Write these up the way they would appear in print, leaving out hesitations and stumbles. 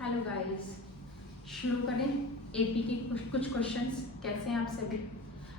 Hello guys, शुरू करें AP के कुछ क्वेश्चंस। कैसे हैं आप सभी?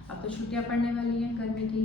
अब तो छुट्टियां पड़ने वाली हैं गर्मी की,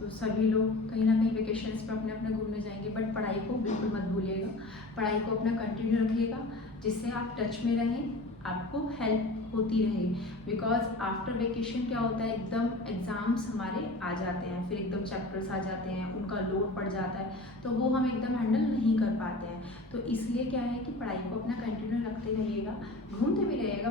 तो सभी लोग कहीं ना कहीं वेकेशंस पे अपने अपने घूमने जाएंगे। बट पढ़ाई को बिल्कुल मत भूलिएगा, पढ़ाई को अपना कंटिन्यू रखिएगा, जिससे आप टच में रहें, आपको हेल्प होती रहे। बिकॉज आफ्टर वेकेशन क्या होता है, एकदम एग्ज़ाम्स हमारे आ जाते हैं, फिर एकदम चैप्टर्स आ जाते हैं, उनका लोड पड़ जाता है, तो वो हम एकदम हैंडल नहीं कर पाते हैं। तो इसलिए क्या है कि पढ़ाई को अपना कंटिन्यू रखते रहिएगा, घूमते भी रहिएगा,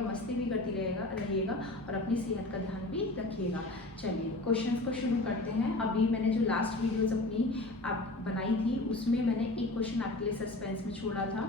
मस्ती भी करती रहिएगा और अपनी सेहत का ध्यान भी रखिएगा। चलिए क्वेश्चंस को शुरू करते हैं। अभी मैंने जो लास्ट वीडियोस अपनी आप बनाई थी, उसमें मैंने एक क्वेश्चन आपके लिए सस्पेंस में छोड़ा था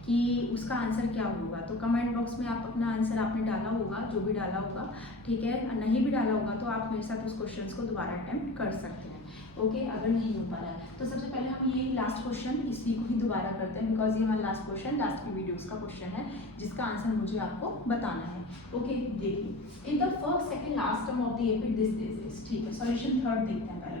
कि उसका आंसर क्या होगा। तो कमेंट बॉक्स में आप अपना आंसर आपने डाला होगा, जो भी डाला होगा, ठीक है। नहीं भी डाला होगा तो आप मेरे साथ उस क्वेश्चन को दोबारा अटेम्प्ट कर सकते हैं, ओके। अगर नहीं हो पा रहा है तो सबसे पहले हम ये लास्ट क्वेश्चन इसी को ही दोबारा करते हैं, बिकॉज ये हमारा लास्ट क्वेश्चन, लास्ट की वीडियोस का क्वेश्चन है, जिसका आंसर मुझे आपको बताना है, ओके। देखिए, in the first second last term of the AP this, ठीक है। सॉल्यूशन थर्ड देखते हैं पहले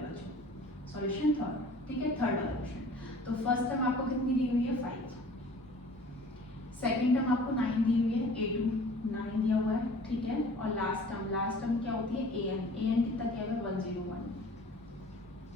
बच्चों, सॉल्यूशन थर्ड, ठीक है, थर्ड वाला क्वेश्चन। तो फर्स्ट टर्म आपको कितनी दी हुई है? 5। सेकंड टर्म आपको 9 दी हुई है, A2 9 दिया हुआ है, ठीक है। और लास्ट टर्म क्या होती है? an कितना क्या है? 101,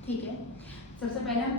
ठीक है। सबसे पहले हम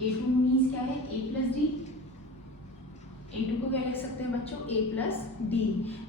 A2 मीन्स क्या है? A plus D. A2 को क्या लिख सकते हैं बच्चों? A plus D,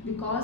because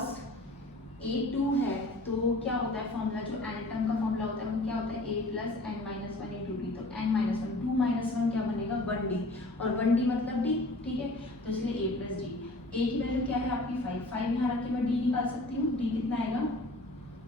A2 है तो क्या होता है फॉर्मूला, जो एनाटम का फॉर्मूला होता है वो क्या होता है? A plus n minus 1 into D. तो n माइनस 1, 2 माइनस 1 क्या बनेगा? 1d, और 1d मतलब d, ठीक है। तो इसलिए A प्लस डी। A की वैल्यू क्या है आपकी? 5 यहाँ रख के मैं d निकाल सकती हूँ। d कितना आएगा?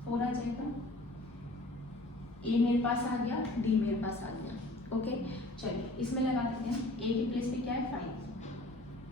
4 आ जाएगा। A मेरे पास आ गया, d मेरे पास आ गया, ओके। चलिए इसमें लगा देते हैं। A की प्लेस पे क्या है? 5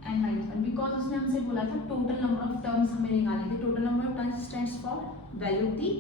n माइनस 1, बिकॉज उसने हमसे बोला था टोटल नंबर ऑफ टर्म्स हमें निकालने थे। Total number of terms stands for value of the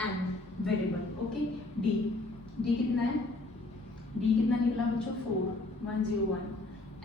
n variable, okay. d कितना है? d कितना निकला बच्चों? 4, 101,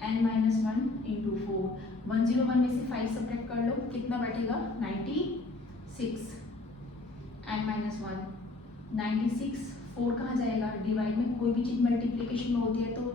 n माइनस 1 इंटू 4, 101 में से 5 सब्ट्रैक्ट कर लो, कितना बैठेगा? 96, n माइनस 1 96, 4 कहाँ जाएगा? डिवाइड में कोई भी चीज़ मल्टीप्लिकेशन में होती है तो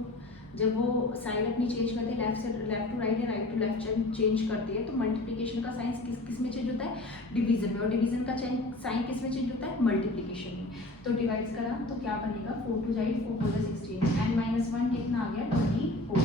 जब वो साइड अपनी चेंज करते हैं, लेफ्ट से लेफ्ट टू राइट या राइट टू लेफ्ट चेंज करती है, तो मल्टीप्लिकेशन का साइन किस में चेंज होता है? डिवीजन में। और डिवीजन का साइन किस में चेंज होता है? मल्टीप्लिकेशन में। तो डिवाइड करा तो क्या बनेगा? 4 टू जाइड 4 4 16, n माइनस 1 कितना आ गया? 24,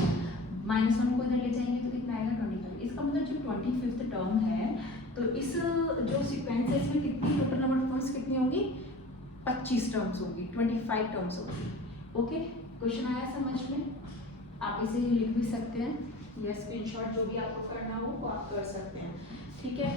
माइनस 1 को इधर ले जाएंगे तो कितना आएगा? 25। इसका मतलब जो 25th टर्म है, तो इस जो सीक्वेंस है इसमें कितनी टोटल नंबर ऑफ टर्म्स कितनी होंगी? 25 टर्म्स होगी, 25 टर्म्स होगी, ओके। क्वेश्चन आया समझ में? आप इसे लिख भी सकते हैं या स्क्रीनशॉट, जो भी आपको करना हो वो आप कर सकते हैं, ठीक है।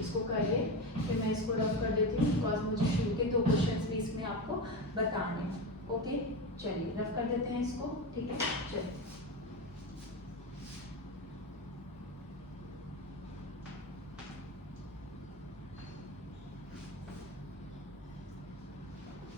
इसको करिए, फिर मैं इसको रफ कर देती हूँ, बिकॉज मुझे शुरू के 2 क्वेश्चंस भी इसमें आपको बताने हैं, ओके। चलिए रफ कर देते हैं इसको, ठीक है। चलिए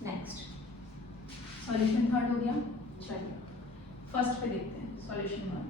नेक्स्ट, सॉल्यूशन थर्ड हो गया। चलिए फर्स्ट पे देखते हैं, सॉल्यूशन 1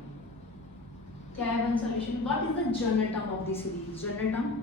क्या है? 1 solution. What is the general term of the series? General term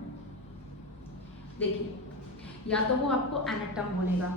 देखिए, या तो वो आपको एनाटम बोलेगा,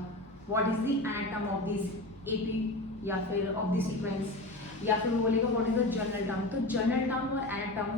what is the nth term of this AP, या फिर ऑफ द सीक्वेंस, या फिर वो बोलेगा what is the general term. तो जनरल टर्म और nth term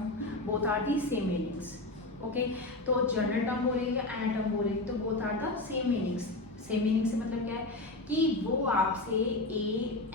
both are the same meanings, okay. तो जनरल टर्म बोलेंगे, एनाटम बोलेंगे, तो both are the same meanings. Same meaning से मतलब क्या है कि वो आपसे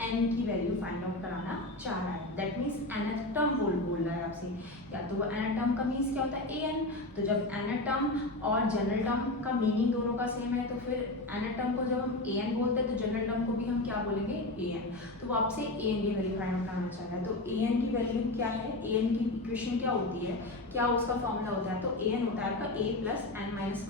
an की वैल्यू फाइंड आउट कराना चाह रहा है। दैट मीन्स एनाटम बोल रहा है आपसे, या तो वो एनाटम का मीन्स क्या होता है? an। तो जब एनाटम और जनरल टर्म का मीनिंग दोनों का सेम है, तो फिर एनाटम को जब हम an बोलते हैं तो जनरल टर्म को भी हम क्या बोलेंगे? an। तो वो आपसे an की वैल्यू फाइंड आउट कराना चाह रहा है। तो an की वैल्यू क्या है? an की इक्वेशन क्या होती है, क्या उसका फॉर्मूला होता है? तो an होता है आपका a plus n minus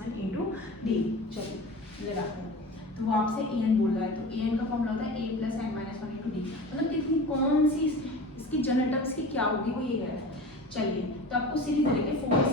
1 into D. चलिए लगाते हैं, तो वो आपसे an बोल रहा है, तो an का फॉर्मूला होता है a plus n minus 1 into D. मतलब कितनी कौन सी इसकी जनरल टर्म्स की क्या होगी वो ये है। चलिए तो आपको सीरीज दे रखे 4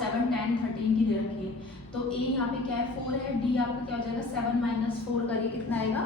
7 10 13 की दे रखी है। तो a यहाँ पे क्या है? 4 है, d आपका क्या हो जाएगा? 7 माइनस 4 करिए, कितना आएगा?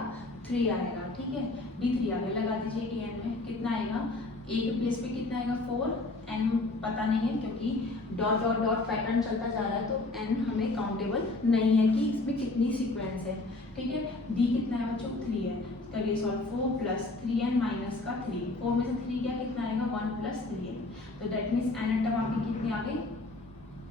3 आएगा, ठीक है। d 3 आ गया, लगा दीजिए an में कितना आएगा? a के प्लेस पे कितना आएगा? 4, n पता नहीं है क्योंकि डॉट डॉट डॉट पैटर्न चलता जा रहा है, तो n हमें काउंटेबल नहीं है कि इसमें कितनी सीक्वेंस है, ठीक है। d कितना है बच्चों? 3 है, करिए सॉल्व। 4 प्लस 3n माइनस का 3, 4 में से 3 गया, कितना आएगा? 1 प्लस 3n। तो दैट मीन्स n टर्म आपकी कितनी आ गई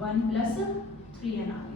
1 + 3n आ गई।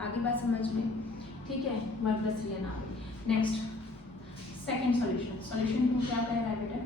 आगे बात समझ में, ठीक है, 1 + 3n आ गई। नेक्स्ट सेकंड सॉल्यूशन, सॉल्यूशन 2 क्या कह रहा है बेटा,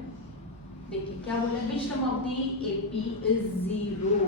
देखिए क्या बोला, which term of the AP is 0,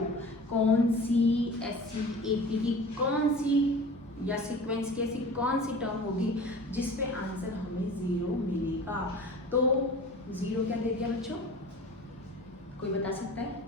कौन सी ऐसी एपी की कौन सी या सीक्वेंस की ऐसी कौन सी टर्म होगी जिस पे आंसर हमें 0 मिलेगा। तो 0 क्या दे दिया बच्चों, कोई बता सकता है?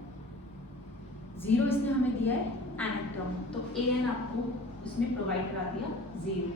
0 इसने हमें दिया है nth टर्म, तो an आपको उसने प्रोवाइड करा दिया 0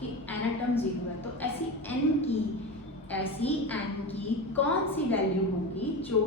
कि nth टर्म 0 है। तो ऐसी n की कौन सी वैल्यू होगी जो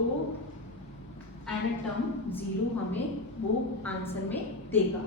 nth टर्म 0 हमें वो आंसर में देगा,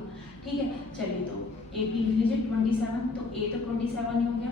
ठीक है। चलिए तो ए पी लिख लीजिए 27, तो ए तो 27 ही हो गया,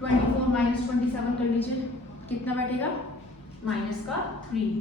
24 - 27 कर लीजिए, कितना बैठेगा माइनस का 3,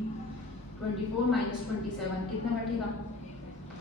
24 - 27 कितना बैठेगा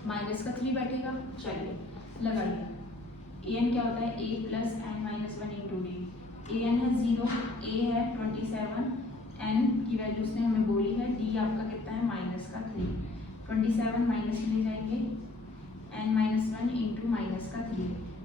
माइनस का 3 बैठेगा। चलिए लगाइए, ए एन क्या होता है a + n - 1 × d, A N है 0, ए है 27, n की वैल्यू उसने हमें बोली है, d आपका कितना है माइनस का 3, 27 माइनस ले जाएंगे n - 1 ×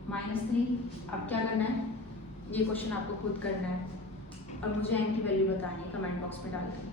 -3 अब क्या करना है, ये क्वेश्चन आपको खुद करना है और मुझे n की वैल्यू बतानी है कमेंट बॉक्स में डाल कर,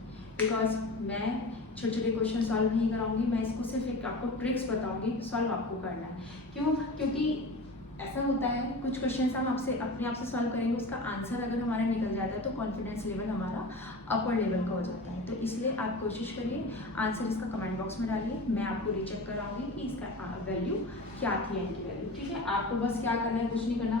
बिकॉज मैं छोटे छोटे क्वेश्चन सॉल्व नहीं कराऊंगी, मैं इसको सिर्फ एक आपको ट्रिक्स बताऊंगी, सॉल्व आपको करना है। क्यों? क्योंकि ऐसा होता है कुछ क्वेश्चंस हम आपसे अपने आप से सॉल्व करेंगे, उसका आंसर अगर हमारा निकल जाता है तो कॉन्फिडेंस लेवल हमारा अपर लेवल का हो जाता है। तो इसलिए आप कोशिश करिए आंसर इसका कमेंट बॉक्स में डालिए, मैं आपको रीचेक कराऊंगी कि इसका वैल्यू क्या थी, n की वैल्यू, ठीक है। आपको बस क्या करना है, कुछ नहीं करना,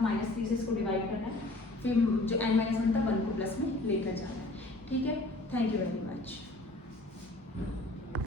-3 से इसको डिवाइड करना है, फिर जो n - 1 था 1 को प्लस में लेकर जाना है, ठीक है। Thank you very much.